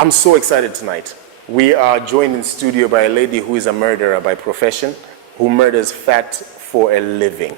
I'm so excited tonight. We are joined in studio by a lady who is a murderer by profession, who murders fat for a living.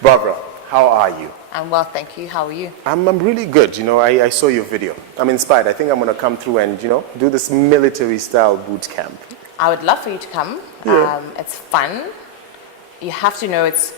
Barbra, how are you? I'm well, thank you. How are you? I'm really good. You know, I saw your video. I'm inspired. I think I'm going to come through and, do this military-style boot camp. I would love for you to come. Yeah. It's fun. You have to know it's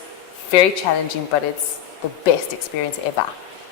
very challenging, but it's the best experience ever.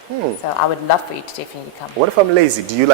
So I would love for you to definitely come. What if I'm lazy? Do you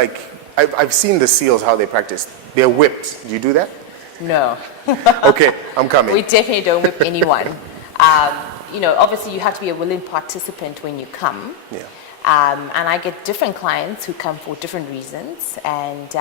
I've seen the SEALs, how they practice. They're whipped. Do you do that? No. Okay, I'm coming. We definitely don't whip anyone. Obviously you have to be a willing participant when you come. Yeah. And I get different clients who come for different reasons. And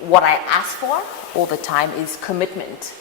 what I ask for all the time is commitment.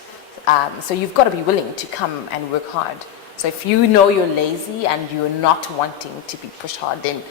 So you've got to be willing to come and work hard. So if you know you're lazy and you're not wanting to be pushed hard, then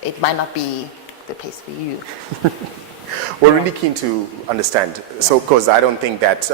it might not be the place for you. We're really keen to understand. So, because I don't think that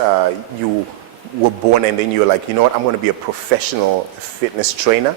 you were born and then you were like, you know what, I'm going to be a professional fitness trainer.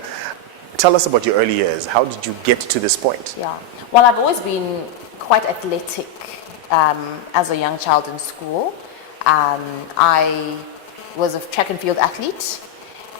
Tell us about your early years. How did you get to this point? Yeah. Well, I've always been quite athletic as a young child in school. I was a track and field athlete.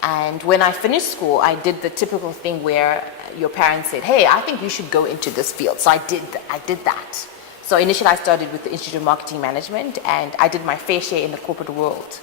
And when I finished school, I did the typical thing where your parents said, hey, I think you should go into this field. So I did that. So initially I started with the Institute of Marketing Management, and I did my fair share in the corporate world.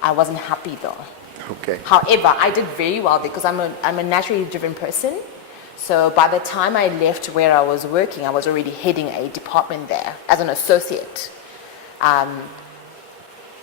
I wasn't happy though. Okay. However, I did very well because I'm a naturally driven person. So by the time I left where I was working, I was already heading a department there as an associate.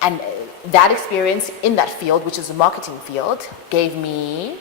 And that experience in that field, which is the marketing field, gave me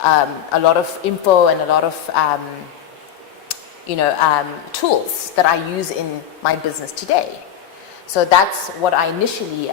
a lot of info and a lot of tools that I use in my business today. So that's what I initially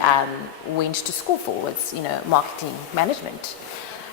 went to school for, was marketing management.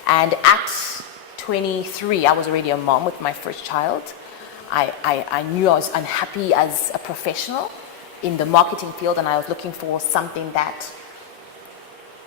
And at 23, I was already a mom with my first child. I knew I was unhappy as a professional in the marketing field, and I was looking for something that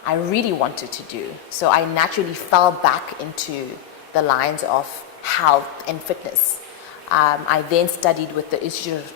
I really wanted to do. So I naturally fell back into the lines of health and fitness. I then studied with the Institute of,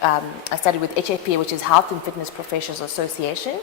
I studied with HFPA, which is Health and Fitness Professionals Association,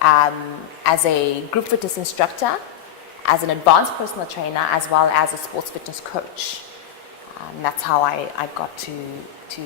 as a group fitness instructor, as an advanced personal trainer, as well as a sports fitness coach. That's how I got to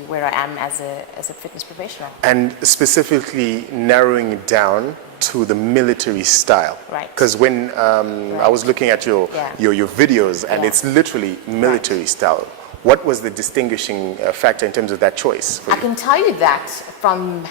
where I am as a fitness professional. And specifically narrowing it down to the military style. Right. Because when I was looking at your videos, and it's literally military style. What was the distinguishing factor in terms of that choice? I can tell you that from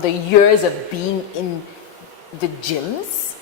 the years of being in the gyms,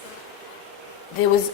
there was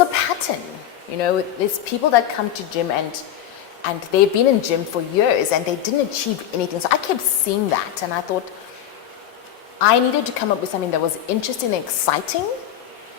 a pattern. There's people that come to gym and they've been in gym for years and they didn't achieve anything. So I kept seeing that, and I thought I needed to come up with something that was interesting and exciting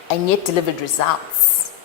and yet delivered results.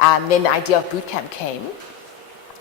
And then the idea of bootcamp came.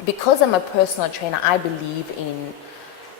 Because I'm a personal trainer, I believe in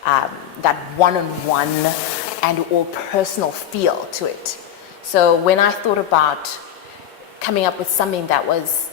that one-on-one and or personal feel to it. So when I thought about coming up with something that was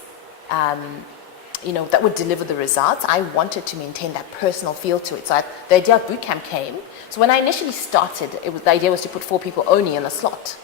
that would deliver the results, I wanted to maintain that personal feel to it. So the idea of bootcamp came. So when I initially started, the idea was to put 4 people only in a slot.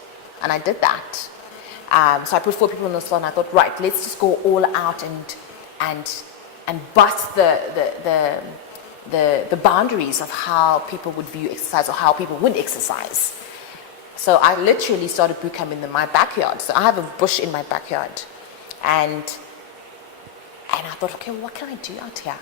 And I did that. So I put 4 people in the slot, and I thought, right, let's just go all out and bust the boundaries of how people would view exercise or how people would exercise. So I literally started bootcamp in my backyard. So I have a bush in my backyard. And I thought, okay, what can I do out here?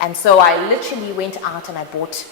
And so I literally went out and I bought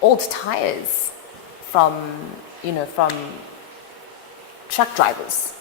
old tires from truck drivers,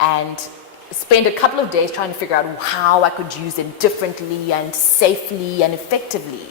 and spent a couple of days trying to figure out how I could use them differently and safely and effectively.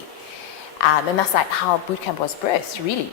And that's like how bootcamp was birthed, really.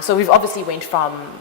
So we've obviously went from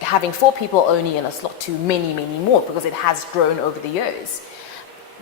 having 4 people only in a slot to many, many more, because it has grown over the years.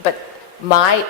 But my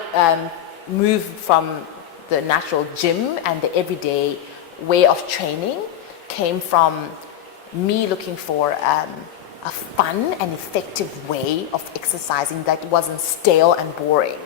move from the natural gym and the everyday way of training came from me looking for a fun and effective way of exercising that wasn't stale and boring.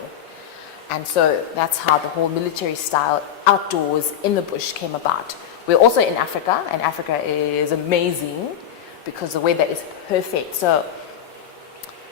And so that's how the whole military style outdoors in the bush came about. We're also in Africa, and Africa is amazing because the weather is perfect. So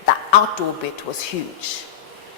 the outdoor bit was huge.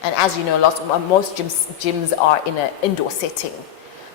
And as you know, most gyms are in an indoor setting.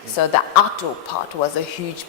So the outdoor part was a huge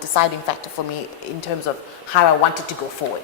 deciding factor for me in terms of how I wanted to go forward.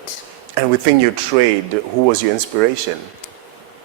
And within your trade, who was your inspiration?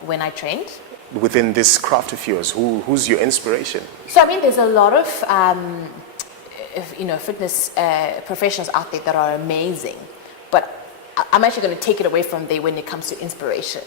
When I trained? Within this craft of yours, who's your inspiration? So I mean, there's a lot of fitness professionals out there that are amazing, but I'm actually going to take it away from there when it comes to inspiration,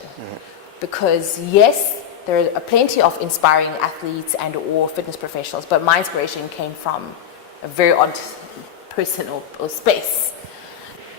because yes, there are plenty of inspiring athletes and or fitness professionals, but my inspiration came from a very odd person or space.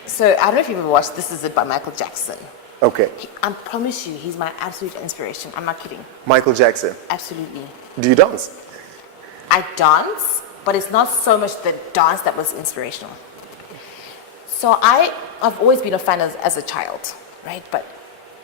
So I don't know if you've ever watched This Is It by Michael Jackson. Okay. I promise you, he's my absolute inspiration. I'm not kidding. Michael Jackson. Absolutely. Do you dance? I dance, but it's not so much the dance that was inspirational. So I've always been a fan as a child, right? But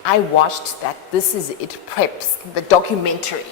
I watched that This Is It Preps, the documentary.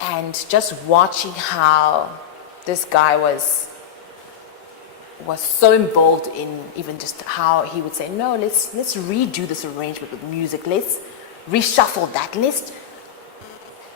And just watching how this guy was so involved in even just how he would say, no, let's redo this arrangement with music. Let's reshuffle that.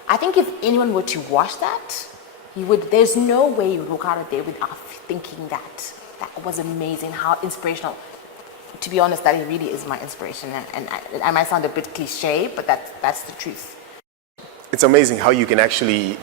I think if anyone were to watch that, there's no way you would walk out of there without thinking that was amazing, how inspirational. To be honest, that really is my inspiration. And I might sound a bit cliche, but that's the truth. It's amazing how you can actually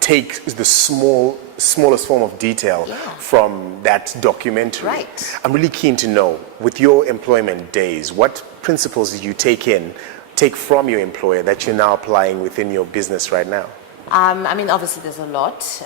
take the smallest form of detail from that documentary. Right. I'm really keen to know, with your employment days, what principles did you take from your employer that you're now applying within your business right now? I mean, obviously there's a lot.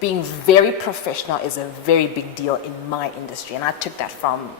Being very professional is a very big deal in my industry, and I took that from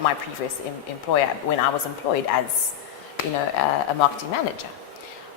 my previous employer when I was employed as, a marketing manager.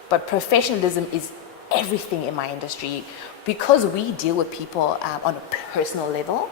But professionalism is everything in my industry, because we deal with people on a personal level,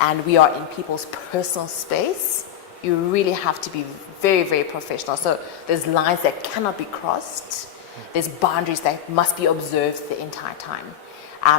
and we are in people's personal space. You really have to be very, very professional. So there's lines that cannot be crossed. There's boundaries that must be observed the entire time.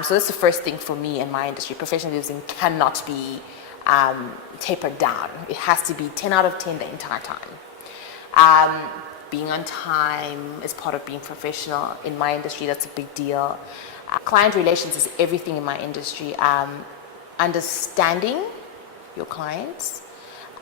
So that's the first thing for me in my industry. Professionalism cannot be tapered down. It has to be 10 out of 10 the entire time. Being on time is part of being professional. In my industry, that's a big deal. Client relations is everything in my industry. Understanding your clients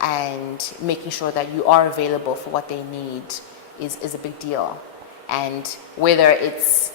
and making sure that you are available for what they need is a big deal. And whether it's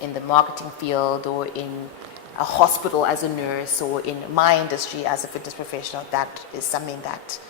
in the marketing field or in a hospital as a nurse or in my industry as a fitness professional, that is something that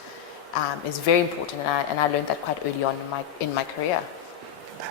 is very important, and I learned that quite early on in my career.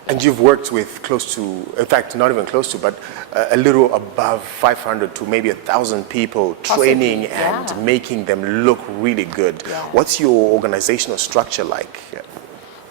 And you've worked with close to, in fact, not even close to, but a little above 500 to maybe 1,000 people, training and making them look really good. Yeah. What's your organizational structure like?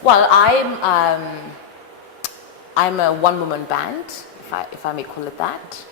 Well, I'm a one-woman band, if I may call it that.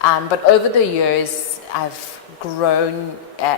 But over the years, I've grown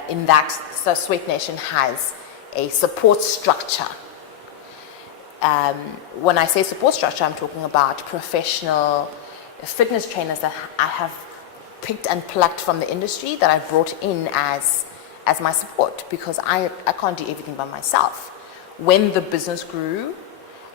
in that. So SweatNation has a support structure. When I say support structure, I'm talking about professional fitness trainers that I have picked and plucked from the industry that I brought in as my support, because I can't do everything by myself. When the business grew,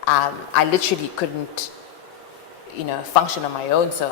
I literally couldn't function on my own. So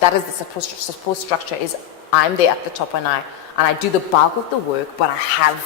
that is the support structure. Is I'm there at the top, and I do the bulk of the work, but I have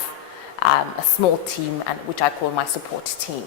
a small team, which I call my support team,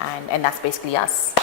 and that's basically us.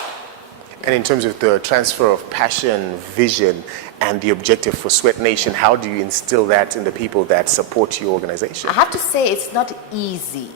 And in terms of the transfer of passion, vision, and the objective for SweatNation, how do you instill that in the people that support your organization? I have to say it's not easy.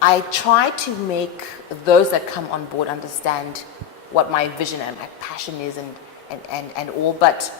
I try to make those that come on board understand what my vision and my passion is and all, but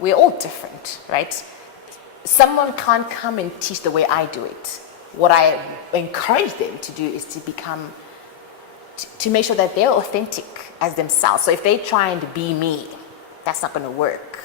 we're all different, right? Someone can't come and teach the way I do it. What I encourage them to do is to make sure that they're authentic as themselves. So if they try and be me, that's not going to work.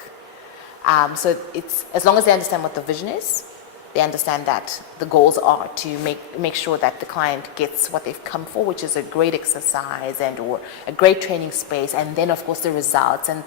So it's as long as they understand what the vision is They understand that the goals are to make sure that the client gets what they've come for, which is a great exercise and or a great training space, and then of course the results and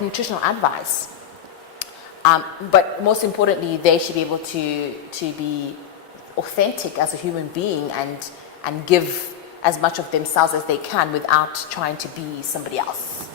nutritional advice. But most importantly, they should be able to be authentic as a human being and give as much of themselves as they can without trying to be somebody else.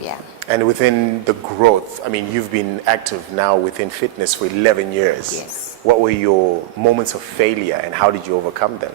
Yeah. And within the growth, I mean, you've been active now within fitness for 11 years. Yes. What were your moments of failure and how did you overcome them?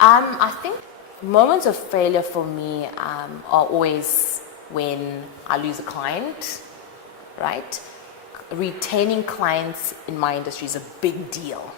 I think moments of failure for me are always when I lose a client, right? Retaining clients in my industry is a big deal.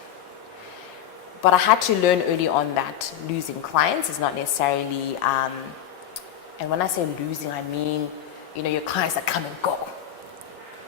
But I had to learn early on that losing clients is not necessarily, and when I say losing, I mean, your clients that come and go,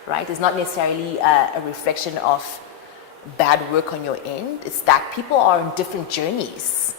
right? It's not necessarily a reflection of bad work on your end. It's that people are on different journeys.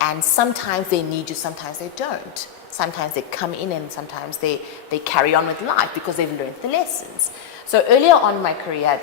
And sometimes they need you, sometimes they don't. Sometimes they come in and sometimes they carry on with life because they've learned the lessons. So earlier on in my career,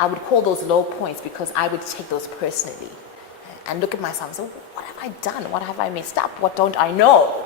I would call those low points because I would take those personally and look at myself and say, what have I done? What have I messed up? What don't I know?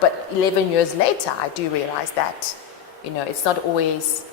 But 11 years later, I do realize that, it's not always,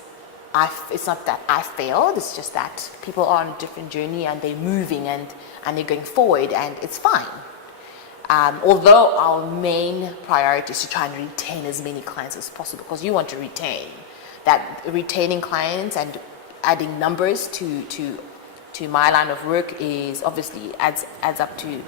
it's not that I failed, it's just that people are on a different journey and they're moving and they're going forward and it's fine. Although our main priority is to try and retain as many clients as possible because you want to retain. That retaining clients and adding numbers to my line of work is obviously adds up to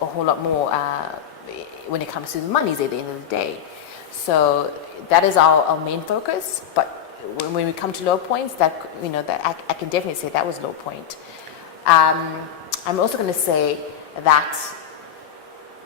a whole lot more when it comes to the money at the end of the day. So that is our main focus. But when we come to low points, that I can definitely say that was low point. I'm also going to say that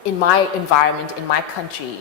in my environment, in my country,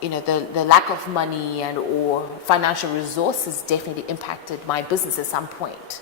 the lack of money and or financial resources definitely impacted my business at some point,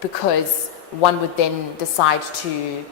because one would then decide to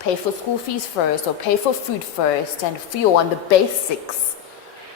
pay for school fees first or pay for food first and fuel on the basics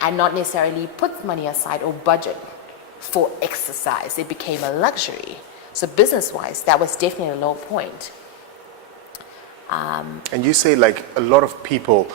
and not necessarily put money aside or budget for exercise. It became a luxury. So business-wise, that was definitely a low point. And you say like a lot of people,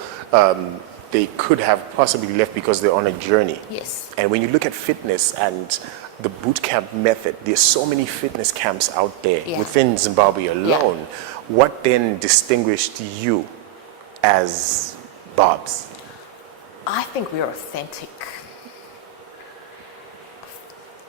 they could have possibly left because they're on a journey. Yes. And when you look at fitness and the Bootcamp Method, there's so many fitness camps out there within Zimbabwe alone. Yeah. What then distinguished you as Barbs? I think we're authentic.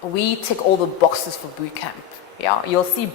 We tick all the boxes for bootcamp. Yeah, you'll see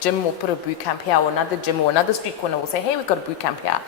gym will put a bootcamp here, or another gym or another street corner will say, hey, we've got a bootcamp here.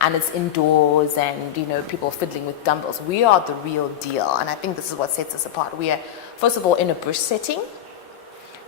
And it's indoors and, people fiddling with dumbbells. We are the real deal. And I think this is what sets us apart. We are, first of all, in a bush setting.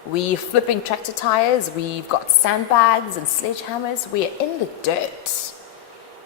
We're flipping tractor tires. We've got sandbags and sledgehammers. We're in the dirt.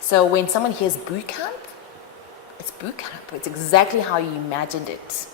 So when someone hears boot camp, it's boot camp. It's exactly how you imagined it.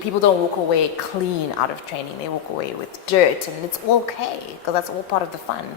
People don't walk away clean out of training. They walk away with dirt, and it's okay because that's all part of the fun.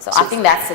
So I think that's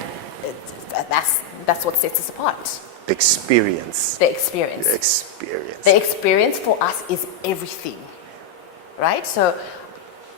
what sets us apart. The experience. The experience. The experience. The experience for us is everything, right? So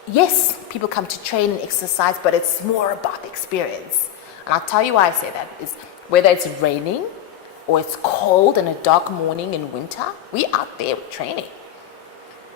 yes, people come to train and exercise, but it's more about the experience. And I'll tell you why I say that is whether it's raining or it's cold and a dark morning in winter, we out there training.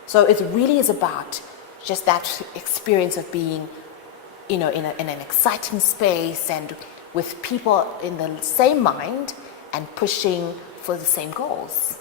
So it really is about just that experience of being, in an exciting space and with people in the same mind and pushing for the same goals.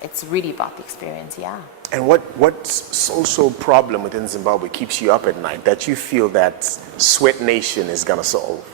It's really about the experience, yeah. And what social problem within Zimbabwe keeps you up at night that you feel that SweatNation is going to solve?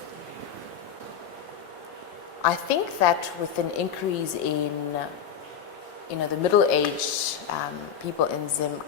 I think that with an increase in, the middle-aged people in Zim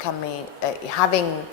having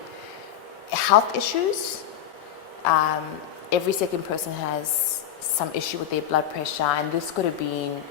health issues, every second person has some issue with their blood pressure, and this could have been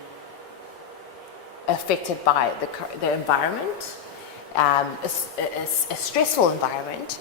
affected by the environment, a stressful environment,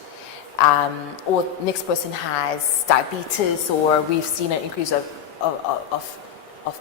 or next person has diabetes, or we've seen an increase of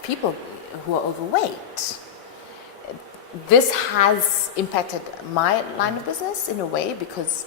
people who are overweight. this has impacted my line of business in a way because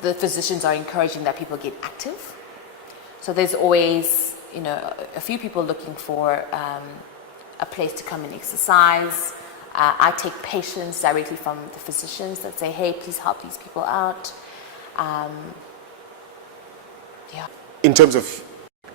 the physicians are encouraging that people get active. So there's always, a few people looking for a place to come and exercise. I take patients directly from the physicians that say, hey, please help these people out. In terms of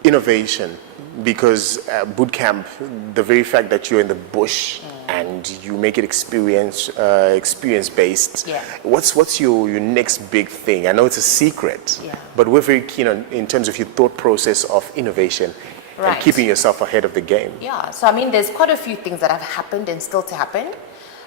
innovation, because bootcamp, the very fact that you're in the bush and you make it experience-based, what's your next big thing? I know it's a secret, but we're very keen on in terms of your thought process of innovation and keeping yourself ahead of the game. Yeah, so there's quite a few things that have happened and still to happen.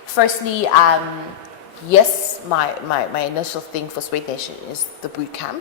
Firstly, yes, my initial thing for SweatNation is the bootcamp.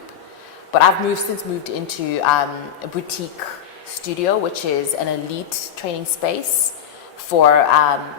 But I've since moved into a boutique studio, which is an elite training space for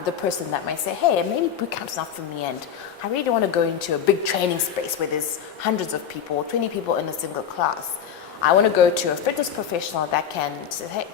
the person that might say, hey, maybe bootcamp's not for me, and I really don't want to go into a big training space where there's hundreds of people, 20 people in a single class. I want to go to a fitness professional that can, hey,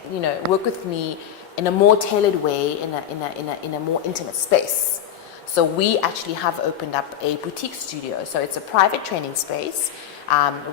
work with me in a more tailored way, in a more intimate space. So we actually have opened up a boutique studio. So it's a private training space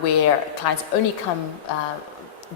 where clients only come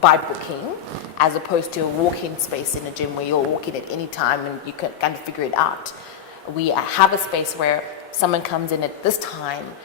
by booking, as opposed to a walk-in space in a gym where you'll walk in at any time and you can kind of figure it out. We have a space where someone comes in at this time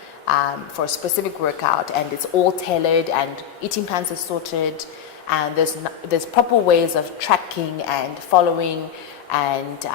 for a specific workout, and it's all tailored and eating plans are sorted, and there's proper ways of tracking and following and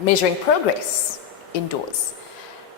measuring progress indoors.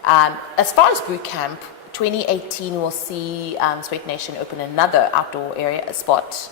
As far as bootcamp, 2018 we'll see SweatNation open another outdoor area, a spot.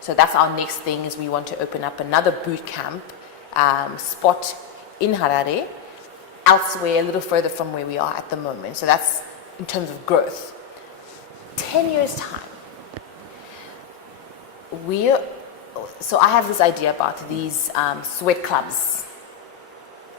So that's our next thing, is we want to open up another bootcamp spot in Harare, elsewhere a little further from where we are at the moment. So that's in terms of growth. 10 years time, so I have this idea about these sweat clubs,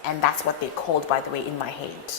and that's what they're called, by the way, in my head.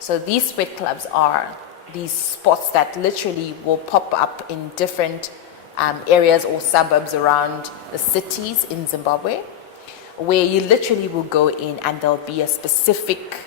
So these sweat clubs are these spots that literally will pop up in different areas or suburbs around the cities in Zimbabwe, where you literally will go in and there'll be a specific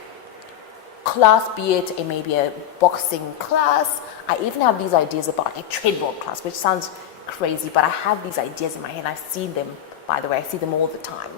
class, be it maybe a boxing class. I even have these ideas about a treadmill class, which sounds crazy, but I have these ideas in my head. I've seen them, by the way. I see them all the time.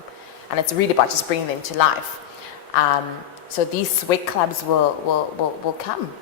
And it's really about just bringing them to life. So these sweat clubs will come.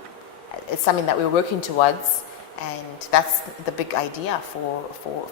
It's something that we're working towards, and that's the big idea for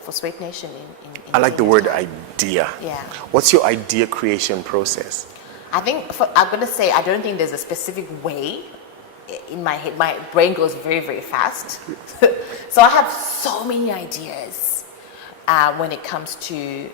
SweatNation. I like the word idea. Yeah. What's your idea creation process? I think, I'm going to say, I don't think there's a specific way in my head. My brain goes very, very fast. So I have so many ideas when it comes to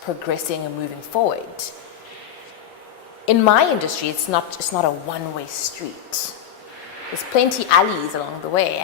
progressing and moving forward. In my industry, it's not a one-way street. There's plenty alleys along the way,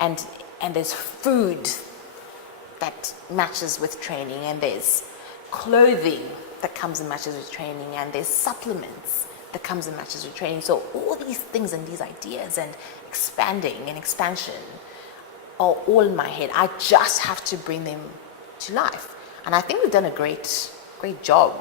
and there's food that matches with training, and there's clothing that comes and matches with training, and there's supplements that comes and matches with training. So all these things and these ideas and expanding and expansion are all in my head. I just have to bring them to life. And I think we've done a great job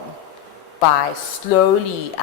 by slowly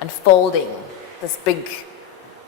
unfolding this big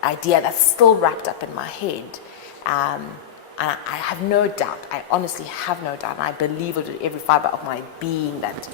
idea that's still wrapped up in my head. And I have no doubt, I honestly have no doubt, and I believe it with every fiber of my being that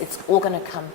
it's all going to come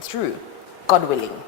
through, God willing.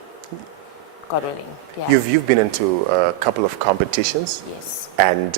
God willing, yeah. You've been into a couple of competitions. Yes. And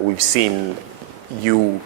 we've seen you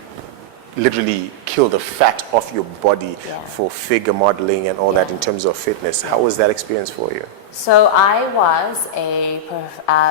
literally kill the fat off your body for figure modeling and all that in terms of fitness. How was that experience for you? So I was a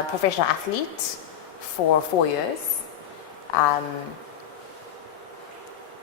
professional athlete for 4 years.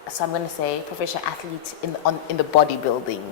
So I'm going to say professional athlete in the bodybuilding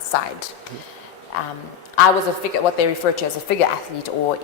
side. I was what they refer to as a figure athlete, or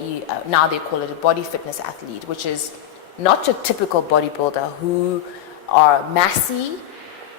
now they call it a body fitness athlete, which is not your typical bodybuilder who are massy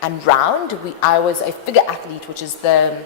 and round. I was a figure athlete, which is the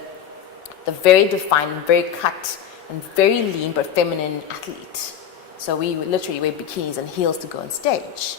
very defined, very cut, and very lean but feminine athlete. So we literally wear bikinis and heels to go on stage.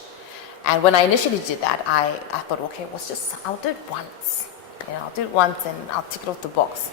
And when I initially did that, I thought, okay, I'll do it once. I'll do it once and I'll tick it off the box.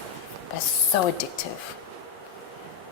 But it's so addictive.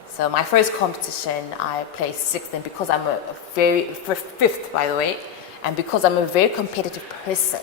So my first competition, I placed sixth, and because I'm fifth, by the way, and because I'm a very competitive person,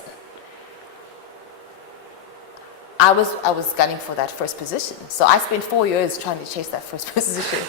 I was gunning for that first position. So I spent 4 years trying to chase that first position.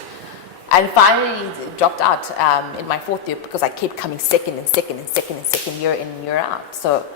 And finally dropped out in my fourth year because I kept coming second and second and second and second, year in and year out. So,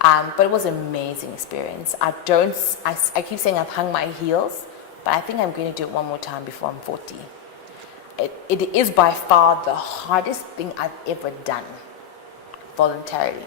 but it was an amazing experience. I keep saying I've hung my heels, but I think I'm going to do it one more time before I'm 40. It is by far the hardest thing I've ever done voluntarily.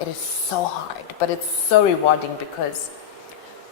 It is so hard, but it's so rewarding because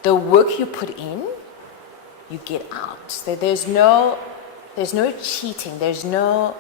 the work you put in, you get out. So there's no cheating. There's no,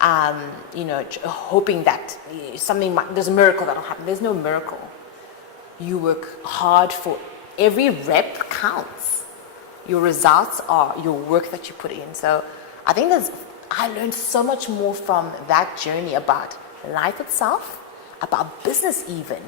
hoping that there's a miracle that'll happen. There's no miracle. You work hard for every rep counts. Your results are your work that you put in. So I think I learned so much more from that journey about life itself, about business even,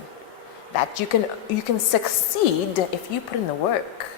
that you can succeed if you put in the work.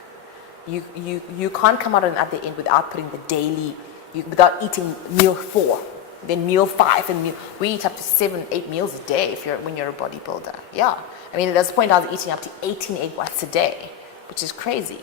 You can't come out on the other end without putting the daily, without eating meal 4, then meal 5, and we eat up to 7, 8 meals a day when you're a bodybuilder. Yeah, I mean, there's a point I was eating up to 18 egg whites a day, which is crazy.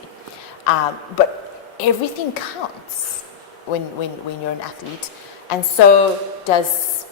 But everything counts when you're an athlete, and so does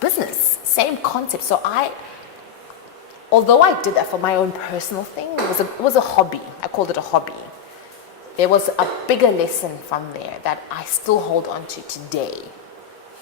business. Same concept. So although I did that for my own personal thing, it was a hobby. I called it a hobby. There was a bigger lesson from there that I still hold on to today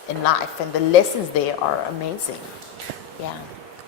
in life, and the lessons there are amazing. Yeah.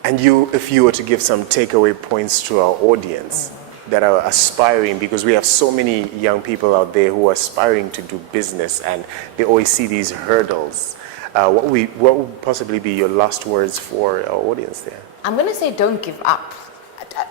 And if you were to give some takeaway points to our audience that are aspiring, because we have so many young people out there who are aspiring to do business and they always see these hurdles, what would possibly be your last words for our audience there? I'm going to say don't give up.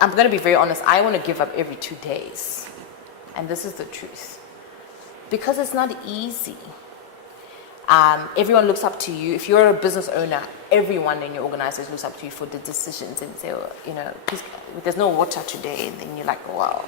I'm going to be very honest. I want to give up every 2 days. And this is the truth. Because it's not easy. Everyone looks up to you. If you're a business owner, everyone in your organization looks up to you for the decisions and say, please, there's no water today. And then you're like, well,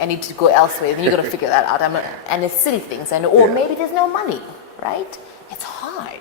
I need to go elsewhere. Then you got to figure that out. And it's silly things. Or maybe there's no money, right? It's hard.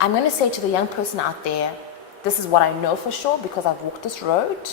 I'm going to say to the young person out there, this is what I know for sure because I've walked this road.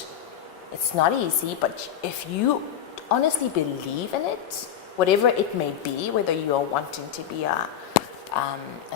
It's not easy, but if you honestly believe in it, whatever it may be, whether you are wanting to be a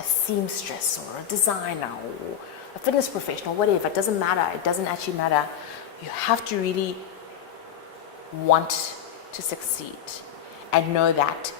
seamstress or a designer or a fitness professional, whatever, it doesn't matter. It doesn't actually matter. You have to really want to succeed and know that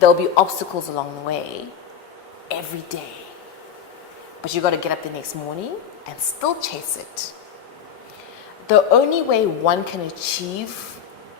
there'll be obstacles along the way every day. But you got to get up the next morning and still chase it. The only way one can achieve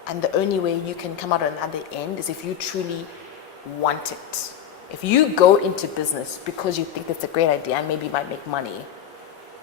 and the only way you can come out on the other end is if you truly want it. If you go into business because you think it's a great idea and maybe you might make money,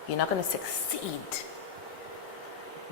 you're not going to succeed.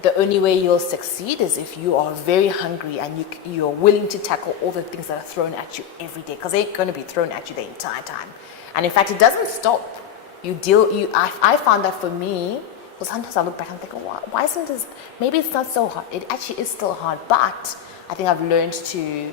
The only way you'll succeed is if you are very hungry and you're willing to tackle all the things that are thrown at you every day, because they're going to be thrown at you the entire time. And in fact, it doesn't stop. I found that for me, because sometimes I look back and think, why isn't this, maybe it's not so hard. It actually is still hard, but I think I've learned to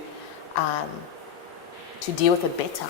deal with it better.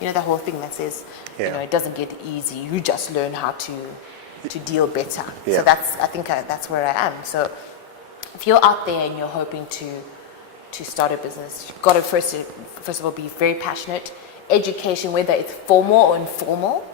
You know, the whole thing that says, it doesn't get easy. You just learn how to deal better. Yeah. So I think that's where I am. So if you're out there and you're hoping to start a business, you've got to first of all be very passionate. Education, whether it's formal or informal,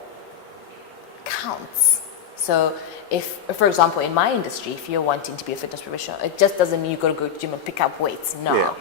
counts. So if, for example, in my industry, if you're wanting to be a fitness professional, it just doesn't mean you've got to go to the gym and pick up weights. No. Yeah.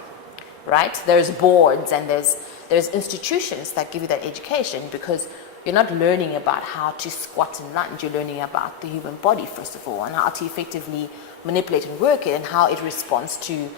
Right? There's boards and there's institutions that give you that education, because you're not learning about how to squat and lunge. You're learning about the human body, first of all, and how to effectively manipulate and work it, and how it responds to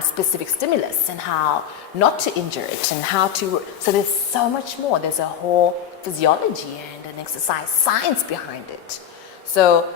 specific stimulus, and how not to injure it, and how to... So there's so much more. There's a whole physiology and an exercise science behind it. So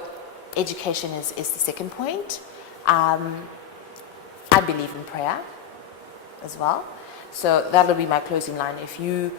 education is the second point. I believe in prayer as well. So that'll be my closing line. If you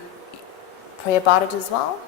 pray about it as well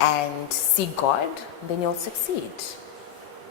and seek God, then you'll succeed.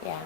Yeah.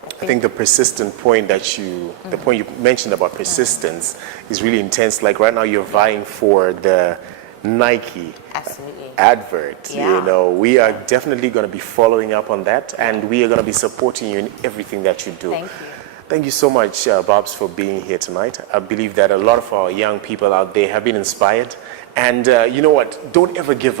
I think the persistent point that the point you mentioned about persistence is really intense. Like right now you're vying for the Nike Absolutely. advert. Yeah. You know, we are definitely going to be following up on that, and we are going to be supporting you in everything that you do. Thank you. Thank you so much, Babs, for being here tonight. I believe that a lot of our young people out there have been inspired. And you know what? Don't ever give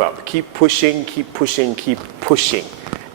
up. Keep pushing, keep pushing, keep pushing.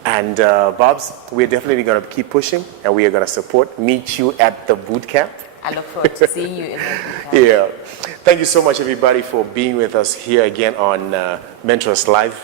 And Babs, we're definitely going to keep pushing, and we are going to meet you at the boot camp. I look forward to seeing you in the bootcamp. Yeah. Thank you so much, everybody, for being with us here again on MentorUsLive.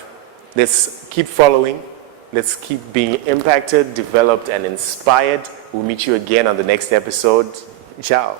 Let's keep following. Let's keep being impacted, developed, and inspired. We'll meet you again on the next episode. Ciao.